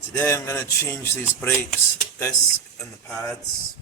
Today I'm going to change these brakes, disc and the pads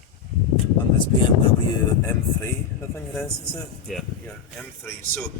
on this BMW M3, I think it is it? Yeah. Yeah, M3. So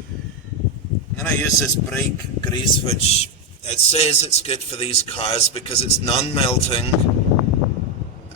I'm going to use this brake grease, which it says it's good for these cars because it's non-melting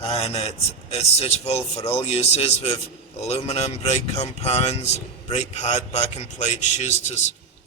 and it's suitable for all uses with aluminum brake compounds, brake pad backing plates, shoes to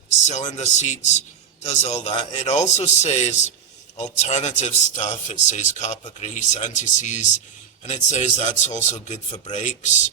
cylinder seats, does all that. It also says alternative stuff. It says copper grease, anti-seize, and it says that's also good for brakes.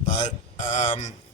But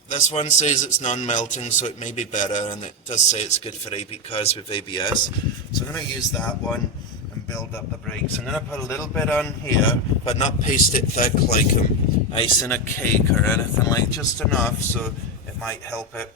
this one says it's non-melting, so it may be better, and it does say it's good for AB cars with ABS. So I'm going to use that one and build up the brakes. I'm going to put a little bit on here, but not paste it thick like I'm icing a cake or anything, like just enough so it might help it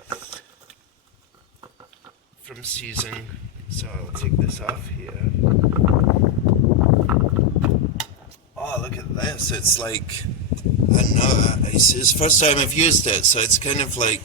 from seizing. So I'll take this off here. Oh, look at this. It's like, I don't know, it's the first time I've used it, so it's kind of like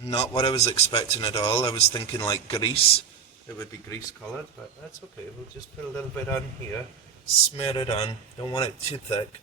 not what I was expecting at all. I was thinking like grease. It would be grease coloured, but that's okay. We'll just put a little bit on here, smear it on. Don't want it too thick.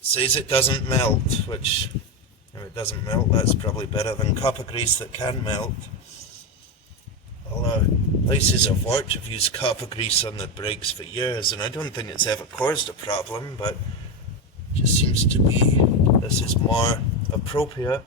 It says it doesn't melt, which if it doesn't melt, that's probably better than copper grease that can melt. Although places I've worked have used copper grease on the brakes for years, and I don't think it's ever caused a problem, but it just seems to be this is more appropriate.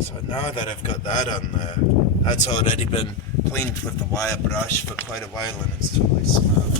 So now that I've got that on there, that's already been cleaned with the wire brush for quite a while and it's totally smooth.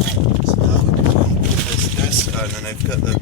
So now we can put this disc on, and I've got the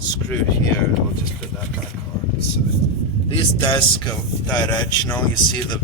screw here. I'll just put that back on. So these discs are directional. You see the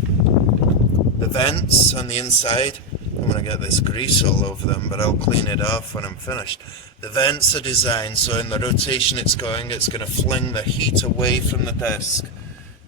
vents on the inside. I'm going to get this grease all over them, but I'll clean it off when I'm finished. The vents are designed so in the rotation it's going to fling the heat away from the disc.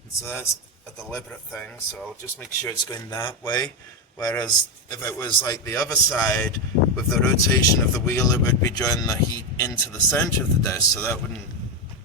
And so that's a deliberate thing, so I'll just make sure it's going that way. Whereas if it was like the other side, with the rotation of the wheel, it would be drawing the heat into the center of the disc, so that wouldn't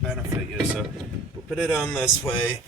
benefit you. So we'll put it on this way,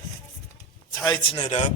tighten it up,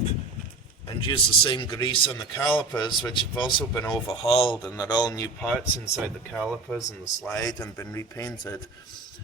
and use the same grease on the calipers, which have also been overhauled, and they're all new parts inside the calipers and the slide and been repainted,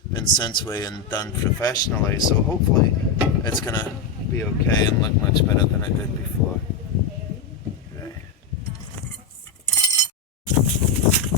been sent away and done professionally. So hopefully it's going to be okay and look much better than it did before.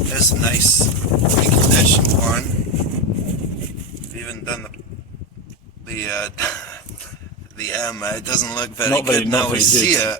There's a nice reconditioned one. I've even done the M. It doesn't look very good now we see it.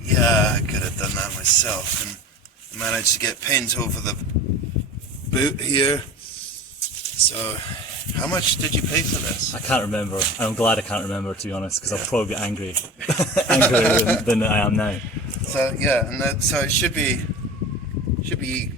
Yeah, I could have done that myself and managed to get paint over the boot here. So, how much did you pay for this? I can't remember. I'm glad I can't remember, to be honest, because I'll probably be angrier than I am now. So yeah, and so it should be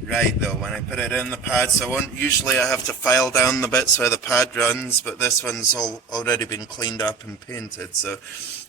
right though when I put it in the pad. So usually I have to file down the bits where the pad runs, but this one's already been cleaned up and painted. So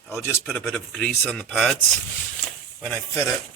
I'll just put a bit of grease on the pads when I fit it.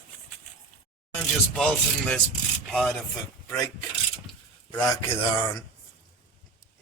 I'm just bolting this part of the brake bracket on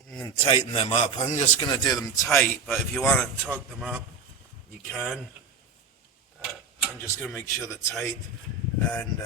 and tighten them up. I'm just going to do them tight, but if you want to torque them up, you can. I'm just going to make sure they're tight and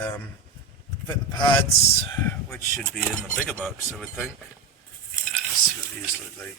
fit the pads, which should be in the bigger box, I would think. Let's see what these look like.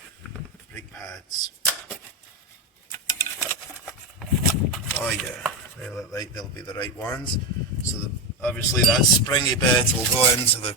Brake pads. Oh yeah, they look like they'll be the right ones. So obviously that springy bit will go into the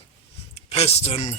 piston,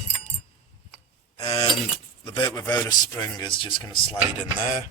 and the bit without a spring is just going to slide in there.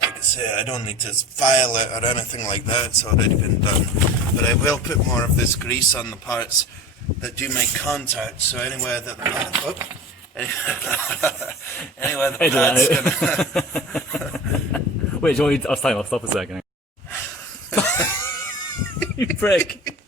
Like I say, I don't need to file it or anything like that, it's already been done. But I will put more of this grease on the parts that do make contact, so anywhere that the anywhere the pad's gonna... Wait, do you want me to... I'll stop a second. You prick.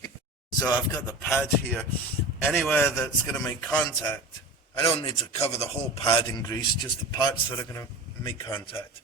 So I've got the pad here. Anywhere that's going to make contact, I don't need to cover the whole pad in grease, just the parts that are going to make contact.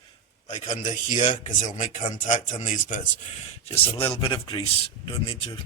Like under here, because it'll make contact on these bits. Just a little bit of grease. Don't need to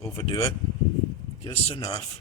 overdo it. Just enough.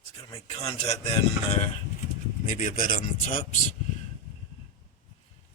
It's going to make contact there and there. Maybe a bit on the tops.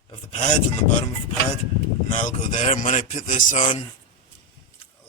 of the pad and the bottom of the pad, and that'll go there. And when I put this on,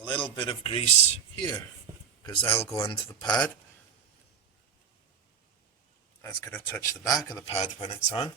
a little bit of grease here, because that'll go onto the pad. That's going to touch the back of the pad when it's on.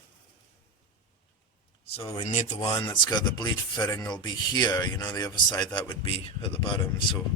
So we need the one that's got the bleed fitting will be here, you know, the other side that would be at the bottom, so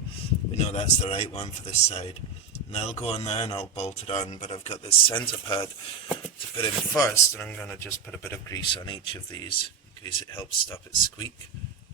we know that's the right one for this side. And that'll go on there and I'll bolt it on, but I've got this centre pad to put in first, and I'm going to just put a bit of grease on each of these in case it helps stop it squeak.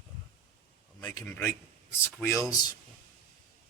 I'll make him break squeals,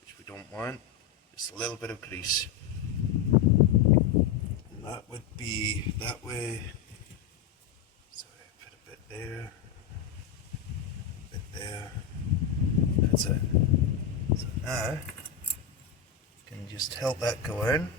which we don't want. Just a little bit of grease. And that would be that way. There, a bit there, that's it. So now, you can just help that go in.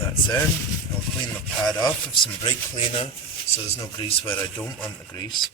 That's in. I'll clean the pad off with some brake cleaner so there's no grease where I don't want the grease.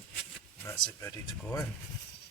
And that's it ready to go in.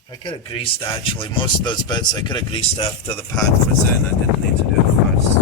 I could have greased actually, most of those bits I could have greased after the pad was in. I didn't need to do it first.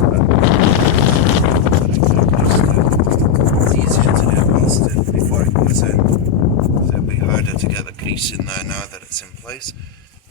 Before it goes in, so it'll be harder to get the grease in there now that it's in place.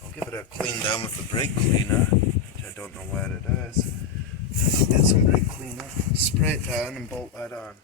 I'll give it a clean down with the brake cleaner, which I don't know where it is. Get some brake cleaner, spray it down and bolt that on.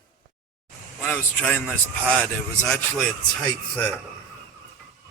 When I was trying this pad, it was actually a tight fit.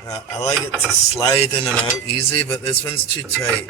I like it to slide in and out easy, but this one's too tight.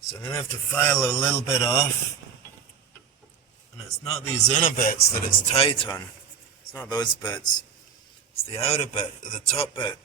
So I'm going to have to file a little bit off. And it's not these inner bits that it's tight on. It's not those bits. It's the outer bit, the top bit,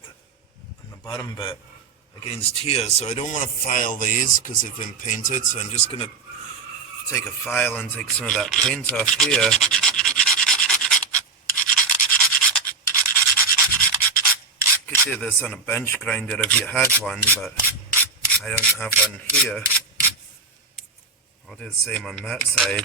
and the bottom bit against here. So I don't want to file these because they've been painted. So I'm just going to take a file and take some of that paint off here. You could do this on a bench grinder if you had one, but I don't have one here. I'll do the same on that side.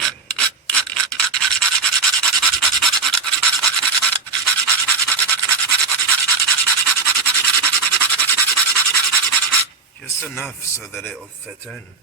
Just enough so that it'll fit in.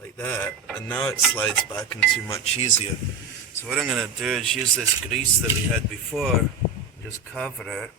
Like that. And now it slides back into much easier. So what I'm going to do is use this grease that we had before, just cover it,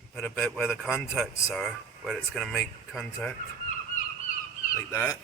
and put a bit where the contacts are, where it's going to make contact. Like that.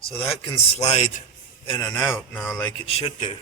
So that can slide in and out now like it should do.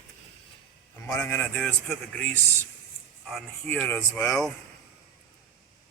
And what I'm going to do is put the grease on here as well,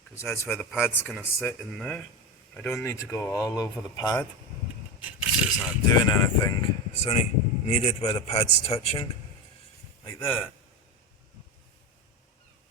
because that's where the pad's going to sit in there. I don't need to go all over the pad, so it's not doing anything. It's only needed where the pad's touching, like that.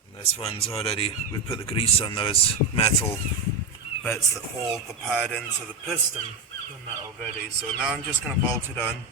And this one's already, we put the grease on those metal bits that hold the pad into the piston. Done that already, so now I'm just going to bolt it on.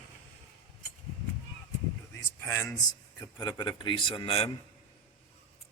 Put these pins. Could put a bit of grease on them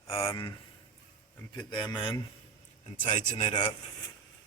and put them in and tighten it up.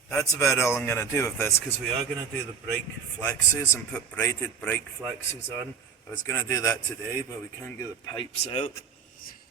That's about all I'm going to do with this, because we are going to do the brake flexes and put braided brake flexes on. I was going to do that today, but we can't get the pipes out.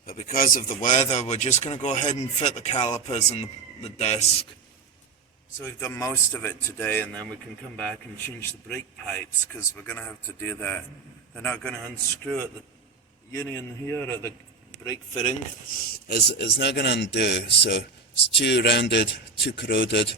But because of the weather, we're just going to go ahead and fit the calipers and the disc. So we've done most of it today, and then we can come back and change the brake pipes, because we're going to have to do that. They're not going to unscrew it. The union here at the brake fitting is not going to undo, so it's too rounded, too corroded.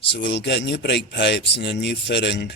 So we'll get new brake pipes and a new fitting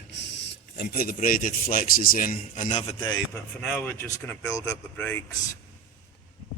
and put the braided flexes in another day. But for now we're just going to build up the brakes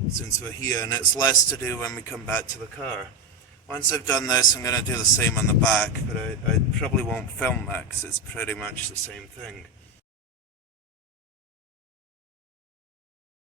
since we're here, and it's less to do when we come back to the car. Once I've done this, I'm going to do the same on the back, but I probably won't film that because it's pretty much the same thing.